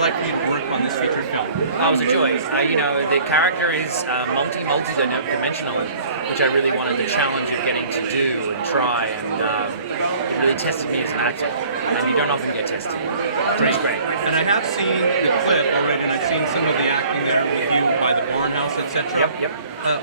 like for you to work on this feature film? Oh, it was a joy. The character is multi-dimensional, which I really wanted the challenge of getting to do and try, and it really tested me as an actor. And you don't often get tested. It was great. And I have seen the clip already, and I've seen some of the acting there with you by the Barnhouse, etc. Yep.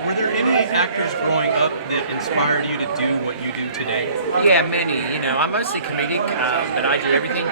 Were there any actors growing up that inspired you to do what you do today? Yeah, many. I'm mostly comedic, but I do everything.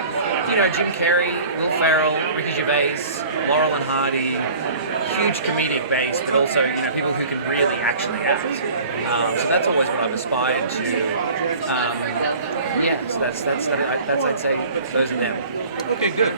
Jim Carrey, Will Ferrell, Ricky Gervais, Laurel and Hardy. Huge comedic base, but also people who can really actually act. So that's always what I've aspired to. So that's I'd say those are them. Okay, good.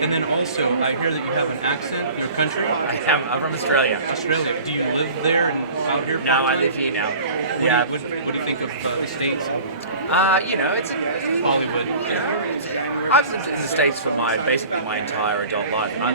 And then also, I hear that you have an accent. Your country? I'm from Australia. Australia. Do you live there and out here? No, I live here now. What do you think of the States? It's Hollywood. I've lived in the States for basically my entire adult life, and I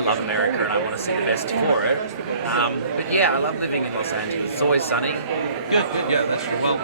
love America, and I want to see the best for it. But yeah, I love living in Los Angeles. It's always sunny. Good. Yeah, that's true. Well,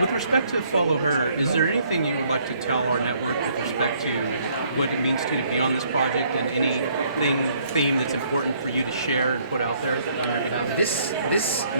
with respect to Follow Her, is there anything you would like to tell our network with respect to what it means to be on this project, and theme that's important for you to share and put out there that you already have? This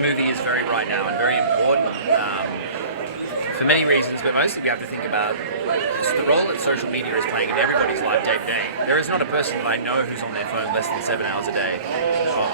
movie is very right now and very important. For many reasons, but mostly we have to think about the role that social media is playing in everybody's life day to day. There is not a person that I know who's on their phone less than 7 hours a day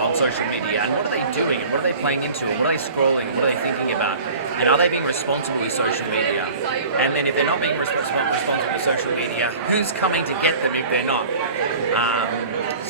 on social media. And what are they doing? And what are they playing into? And what are they scrolling? And what are they thinking about? And are they being responsible with social media? And then if they're not being responsible with social media, who's coming to get them if they're not?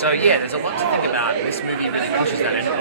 There's a lot to think about. This movie really pushes that into it.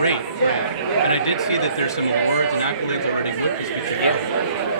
Great. And I did see that there's some awards and accolades already with this picture.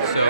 So,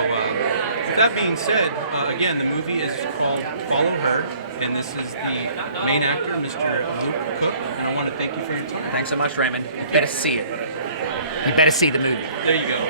with that being said, again, the movie is called Follow Her, and this is the main actor, Mr. Luke Cook, and I want to thank you for your time. Thanks so much, Raymond. You better see it. You better see the movie. There you go.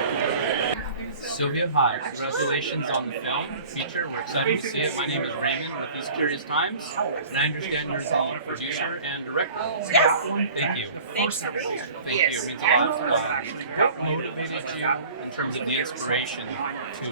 Sylvia, hi. Congratulations on the film feature. We're excited to see it. My name is Raymond with These Curious Times, and I understand you're the producer and director. Yes. Thank you. Thanks for being here. Thank you. It means a lot. What motivated you in terms of the inspiration to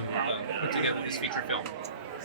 put together this feature film?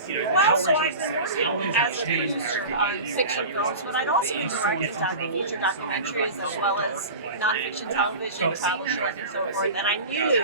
Well, so I've been working as a producer on fiction films, but I'd also been directing feature documentaries as well as nonfiction television, travel shows, and so forth. And I knew it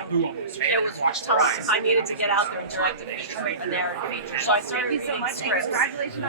was time. I needed to get out there and direct a feature, a narrative feature. So I started reading scripts with the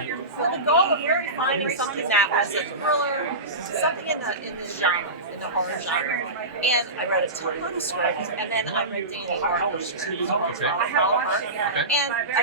goal of really finding something that was a thriller, something in the genre. The horror genre, and I read a ton of scripts, and then I read Danny Martin's script, and I was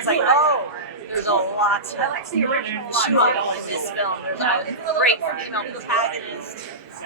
like, oh, there's a lot to chew on in this film. There's a great female protagonist.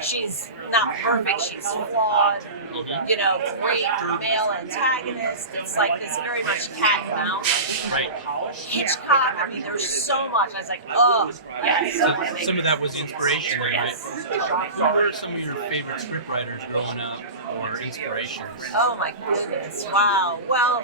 She's not perfect, she's flawed, great male antagonist. It's like this very much cat and mouse. Right. Hitchcock, there's so much. I was like, oh, yes. So some of that was inspiration, right? Who were some of your favorite scriptwriters growing up, or inspirations? Oh my goodness, wow. Well,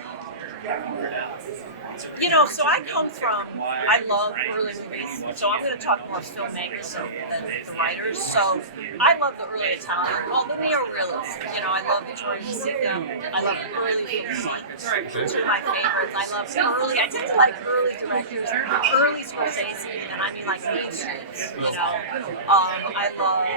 so I come from, I love early movies, so I'm going to talk more filmmakers than the writers. So I love the early Italian, the neorealists. I love Vittorio Sica, I love early Fellini, which are my favorites. I tend to like early directors, early Scorsese, and I mean like Main Streets, I loved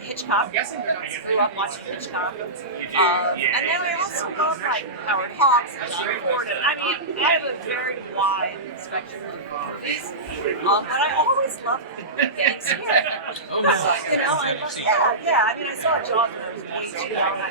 Hitchcock, grew up watching Hitchcock, and then I also love like Howard Hawks and John Ford. I have a very wide spectrum of movies, but I always love getting scared. I saw Jaws when I was way too young. I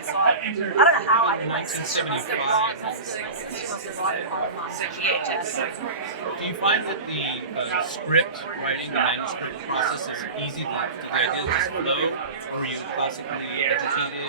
don't know how I didn't like 1975. Do you find that the script writing, the manuscript process is easy? Did the ideas just flow? Were you classically educated?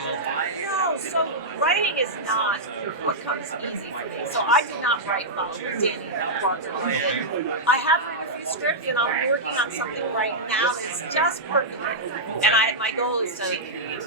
No, so writing is not what comes easy for me. So I did not write Danny Parker. I have written a few scripts, and I'm working on something right now that's just percolating. And my goal is to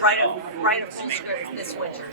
write a full script this winter.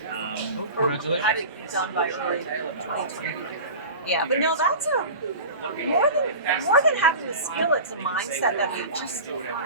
Congratulations. Have it done by early 2020. Yeah, but no, that's more than having a skill. It's a mindset. mindset that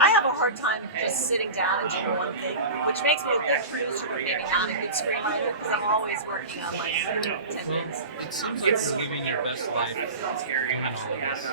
I have a hard time just sitting down and doing one thing, which makes me a good producer, but maybe not a good screenwriter because I'm always working on like 10 things. It seems like you're living your best life doing all of this.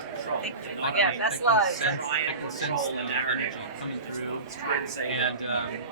Yeah, best life. I can sense the energy coming through. And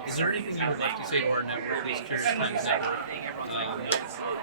is there anything you would like to say to our network, these Curious Times Network,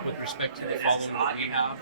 with respect to the following that we have?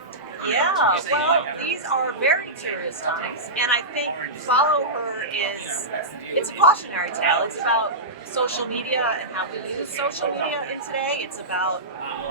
Yeah, well, these are very curious times, and I think Follow Her it's a cautionary tale. It's about social media and how we use social media in today. It's about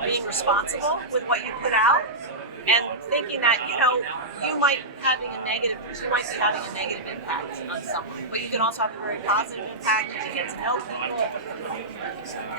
being responsible with what you put out and thinking that, you might be having a negative impact on someone, but you can also have a very positive impact if you get to know people.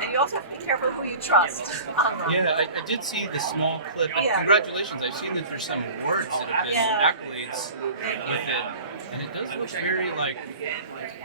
And you also have to be careful who you trust online. Yeah, I did see the small clip. Yeah. Congratulations. I've seen that there's some awards that have been accolades with it. And it does look very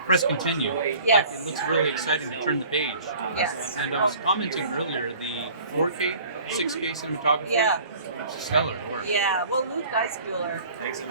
press continue. Yes. It looks really exciting to turn the page. Yes. And I was commenting earlier, the 4K, 6K cinematography. Yeah. Stellar work. Yeah, well, Luke Geisbuehler,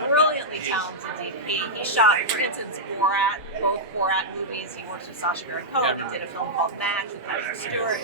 brilliantly talented DP. He shot, for instance, both Borat movies. He works with Sacha Baron Cohen. He did a film called Match with Patrick Stewart.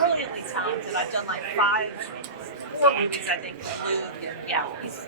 Brilliantly talented. I've done 4 movies, I think, with Luke. And yeah, he's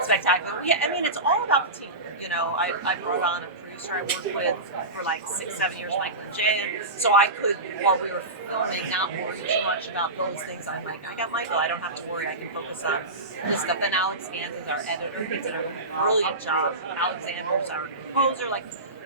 spectacular. Yeah, I mean, it's all about the team. I brought on a producer I worked with for 6-7 years, Michael and Jay, so I could, while we were filming, not worry too much about those things. I'm like, I got Michael, I don't have to worry, I can focus on this stuff. Then Alexander's our editor, he did a brilliant job. Alexander's our composer,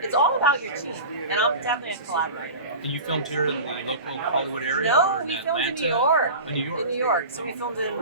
it's all about your team, and I'm definitely a collaborator. And you filmed here in the local Hollywood area? No, we filmed in New York. In New York? In New York. So we filmed in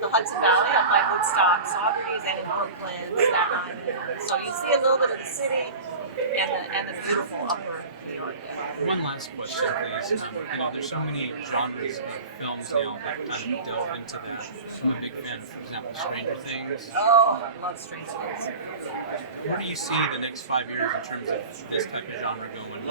the Hudson Valley up by Woodstock, Saugerties, and in Brooklyn, Staten Island. So you see a little bit of the city and the beautiful upper New York. One last question, please. There's so many genres of films now that kind of delve into them. I'm a big fan, for example, Stranger Things. Oh, I love Stranger Things. Where do you see the next 5 years in terms of this type of genre going?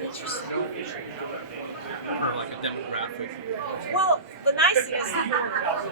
Interesting. Or a demographic? Well, the nice thing is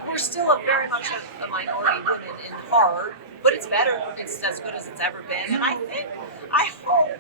we're still very much a minority women in horror, but it's better. It's as good as it's ever been. And I hope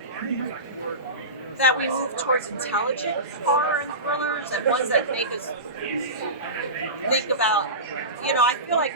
that we move towards intelligent horror and thrillers, and ones that make us think about, I feel like,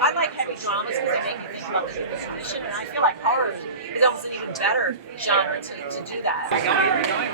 I like heavy dramas because they make you think about the human condition, and I feel like horror is almost an even better genre to do that.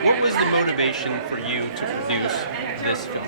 What was the motivation for you to produce this film?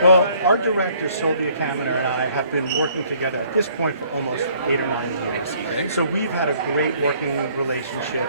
Well, our director, Sylvia Kaminer, and I have been working together at this point for almost 8 or 9 years. So we've had a great working relationship.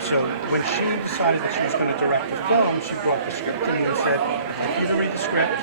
So when she decided that she was going to direct the film, she brought the script to me and said, I want you to read the script,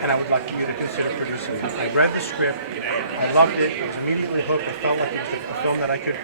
and I would like you to consider producing it. I read the script, I loved it, I was immediately hooked, I felt like it was a film that I could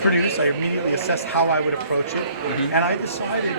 produce. I immediately assessed how I would approach it, and I decided,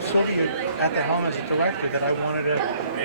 Sylvia at the helm as a director, that I wanted to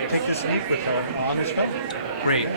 take this leap with her on this film. Great.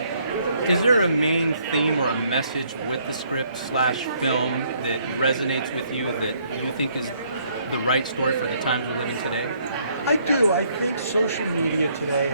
Is there a main theme or a message with the script/film that resonates with you that you think is the right story for the times we're living today? I do. I think social media today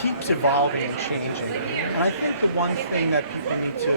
keeps evolving and changing. And I think the one thing that people need to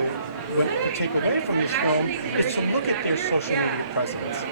take away from this film is to look at their social media presence.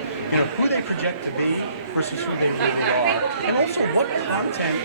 Who they project to be versus who they really are. And also what content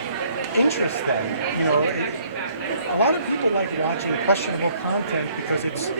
interests them. A lot of people like watching questionable content because it's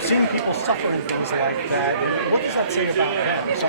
seeing people suffer and things like that. What does that say about them? So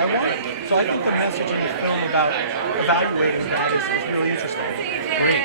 I think the message of the film about evaluating that is really interesting. Great.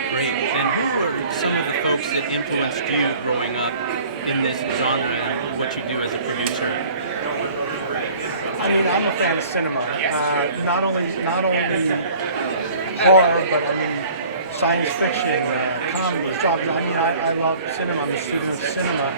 And who are some of the folks that influenced you growing up in this genre and what you do as a producer? I mean, I'm a fan of cinema. Not only horror, but science fiction, comedy, drama. I love cinema. I'm a student of cinema.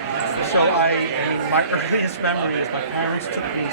So my earliest memory is my parents took me to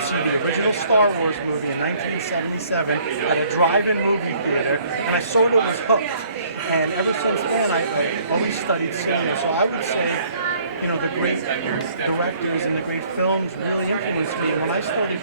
see the original Star Wars movie in 1977 at a drive-in movie theater, and I sort of was hooked. And ever since then, I've always studied cinema. So I would say the great directors and the great films really influenced me. When I started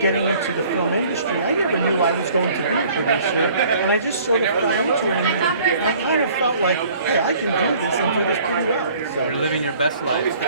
getting into the film industry, I never knew I was going to be a producer, and I just sort of fell into it. I kind of felt like, hey, I can do this. I'm doing this pretty well. You're living your best life.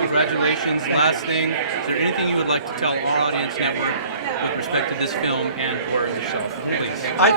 Congratulations. Last thing, is there anything you would like to tell our audience network with respect to this film and or yourself? Please. I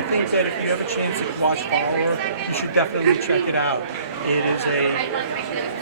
think that if you have a chance to watch Follower, you should definitely check it out. It is a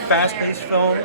fast-paced film.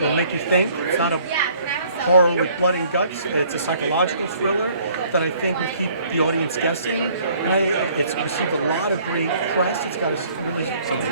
It'll make you think. It's not a horror with blood and guts. It's a psychological thriller that I think will keep the audience guessing. It's received a lot of great press. It's got some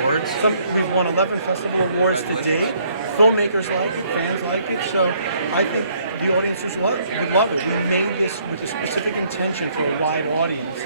awards. They've won 11 festival awards to date. Filmmakers like it, fans like it. So I think the audiences would love it. We made this with a specific intention for a wide audience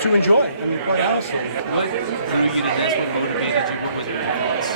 to enjoy. I mean, quite honestly. What drew you to this? What motivated you? What was it about this?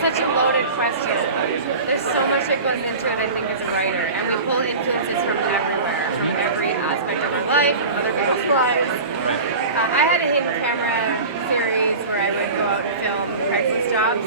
Such a loaded question. There's so much that goes into it, I think, as a writer, and we pull influences from everywhere, from every aspect of our life, from other people's lives. I had a hidden camera series where I would go out and film crisis jobs,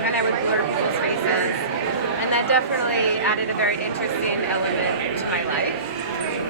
and I would blur people's faces, and that definitely added a very interesting element to my life.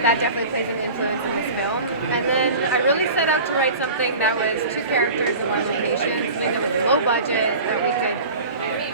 That definitely plays an influence in this film. And then I really set out to write something that was 2 characters in 1 location, something that was low budget, that we could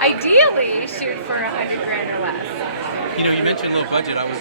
ideally shoot for $100 grand or less. You know, you mentioned low budget. I was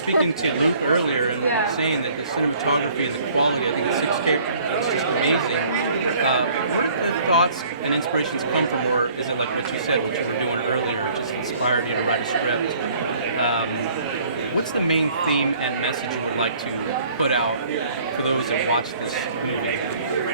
speaking to Luke earlier and saying that the cinematography and the quality, I think the 6K is just amazing. Where did the thoughts and inspirations come from, or is it like what you said, what you were doing earlier, which just inspired you to write a script? What's the main theme and message you would like to put out for those that watch this movie?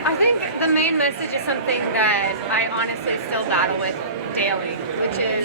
I think the main message is something that I honestly still battle with daily, which is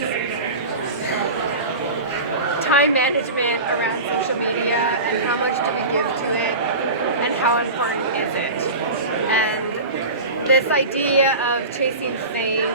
time management around social media and how much do we give to it and how important is it. And this idea of chasing fame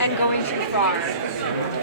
and going too far.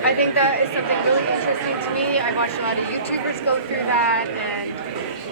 I think that is something really interesting to me. I watched a lot of YouTubers go through that and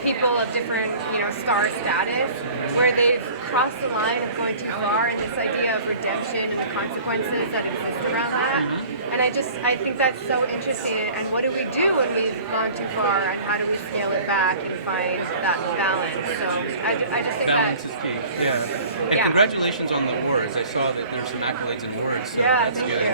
people of different, star status where they've crossed the line of going too far and this idea of redemption and the consequences that exist around that. And I think that's so interesting. And what do we do when we've gone too far and how do we scale it back and find that balance? So I just think balance that... is key. Yeah. And congratulations on the awards. I saw that there's some accolades and awards, so that's thank good. you.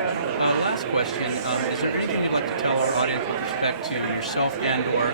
Last question. Is there anything you'd like to tell our audience with respect to yourself and or the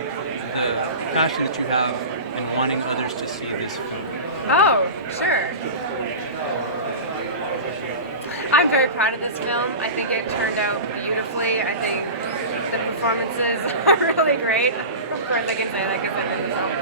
passion that you have in wanting others to see this film? Oh, sure. I'm very proud of this film. I think it turned out beautifully. I think the performances are really great. Of course, I can say that because I'm in the film.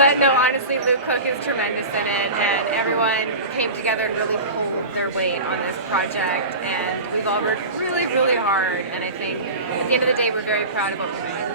But no, honestly, Luke Cook is tremendous in it, and everyone came together and really pulled their weight on this project. And we've all worked really, really hard. And I think at the end of the day, we're very proud of what we're doing.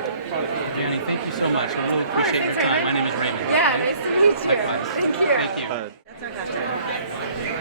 Danny, thank you so much. I really appreciate your time. My name is Raymond. Yeah, nice to meet you. Likewise. Thank you. Thank you.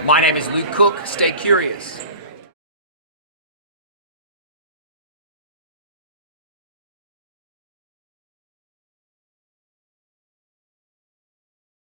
My name is Luke Cook. Stay curious.